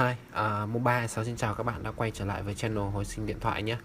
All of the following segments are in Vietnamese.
Hi, Mobile 6 xin chào các bạn đã quay trở lại với channel hồi sinh điện thoại nhé.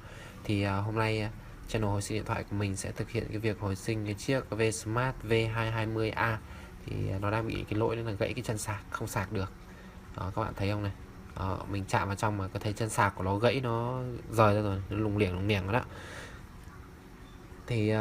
Thì hôm nay channel hồi sinh điện thoại của mình sẽ thực hiện cái việc hồi sinh cái chiếc Vsmart V220a. Thì nó đang bị cái lỗi là gãy cái chân sạc, không sạc được. Đó, các bạn thấy không này? Mình chạm vào trong mà có thấy chân sạc của nó gãy, nó rời ra rồi, nó lủng liềng rồi đó. Thì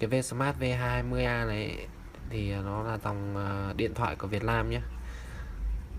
cái Vsmart V220a này thì nó là dòng điện thoại của Việt Nam nhé.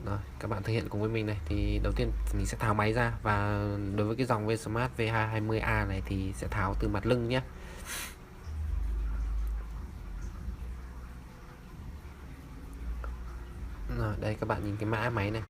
Rồi, các bạn thực hiện cùng với mình này. Thì đầu tiên mình sẽ tháo máy ra, và đối với cái dòng Vsmart V220a này thì sẽ tháo từ mặt lưng nhé. Rồi, đây các bạn nhìn cái mã máy này,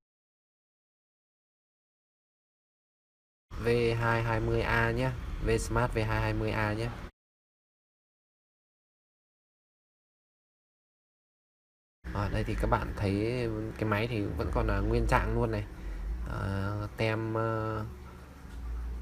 V220a nhé, Vsmart V220a nhé. Ở đây thì các bạn thấy cái máy thì vẫn còn là nguyên trạng luôn này. Tem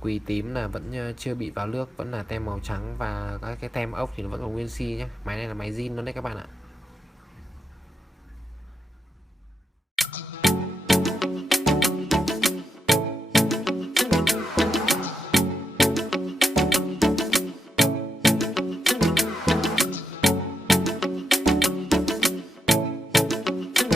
quỳ tím là vẫn chưa bị vào nước, vẫn là tem màu trắng, và các cái tem ốc thì nó vẫn còn nguyên si nhé. Máy này là máy zin luôn đấy các bạn ạ.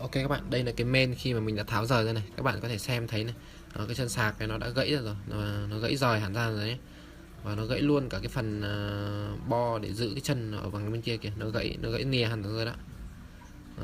Ok các bạn, đây là cái main khi mà mình đã tháo rời ra này. Các bạn có thể xem thấy này, cái chân sạc này nó đã gãy rồi, nó gãy rời hẳn ra rồi đấy. Và nó gãy luôn cả cái phần bo để giữ cái chân ở bằng bên kia kìa, nó gãy nìa hẳn rồi đó.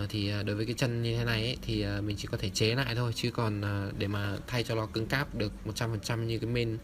Thì đối với cái chân như thế này ấy, thì mình chỉ có thể chế lại thôi, chứ còn để mà thay cho nó cứng cáp được 100% như cái main,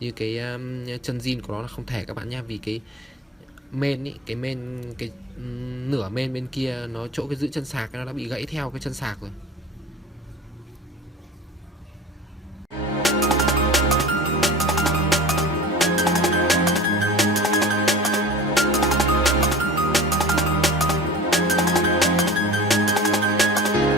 như cái chân zin của nó là không thể các bạn nhé. Vì cái main ý, cái nửa main bên kia, nó chỗ cái giữ chân sạc nó đã bị gãy theo cái chân sạc rồi.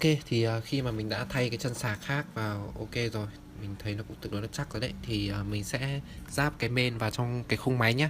Ok, thì khi mà mình đã thay cái chân sạc khác vào ok rồi, mình thấy nó cũng tương đối nó chắc rồi đấy, thì mình sẽ ráp cái main vào trong cái khung máy nhé.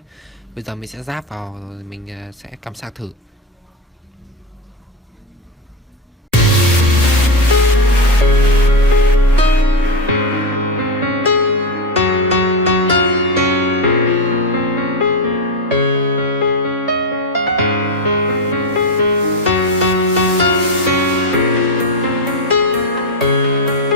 Bây giờ mình sẽ ráp vào rồi mình sẽ cắm sạc thử.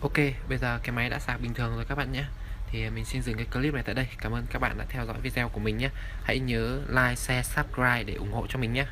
Ok, bây giờ cái máy đã sạc bình thường rồi các bạn nhé. Thì mình xin dừng cái clip này tại đây. Cảm ơn các bạn đã theo dõi video của mình nhé. Hãy nhớ like, share, subscribe để ủng hộ cho mình nhé.